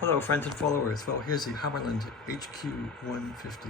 Hello friends and followers. Well, here's the Hammarlund HQ-150,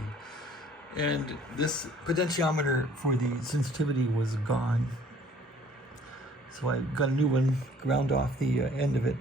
and this potentiometer for the sensitivity was gone, so I got a new one, ground off the end of it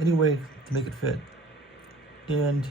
anyway to make it fit. And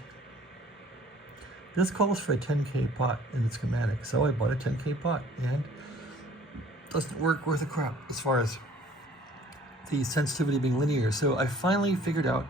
this calls for a 10K pot in the schematic, so I bought a 10K pot, and it doesn't work worth a crap as far as the sensitivity being linear. So I finally figured out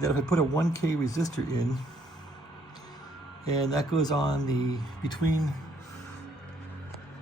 that if I put a 1K resistor in, and that goes on the between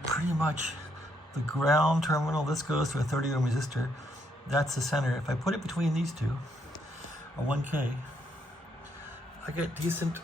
pretty much the ground terminal, this goes to a 30 ohm resistor, that's the center. If I put it between these two, a 1K, I get decent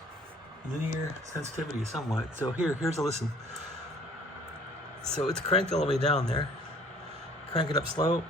linear sensitivity somewhat. So here's a listen. So it's cranked all the way down there. Crank it up slow.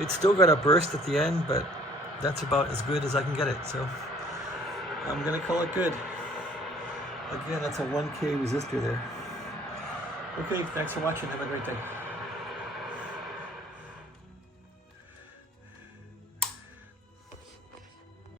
It's still got a burst at the end, but that's about as good as I can get it. So I'm gonna call it good. Again, that's a 1K resistor there. Okay, thanks for watching. Have a great day.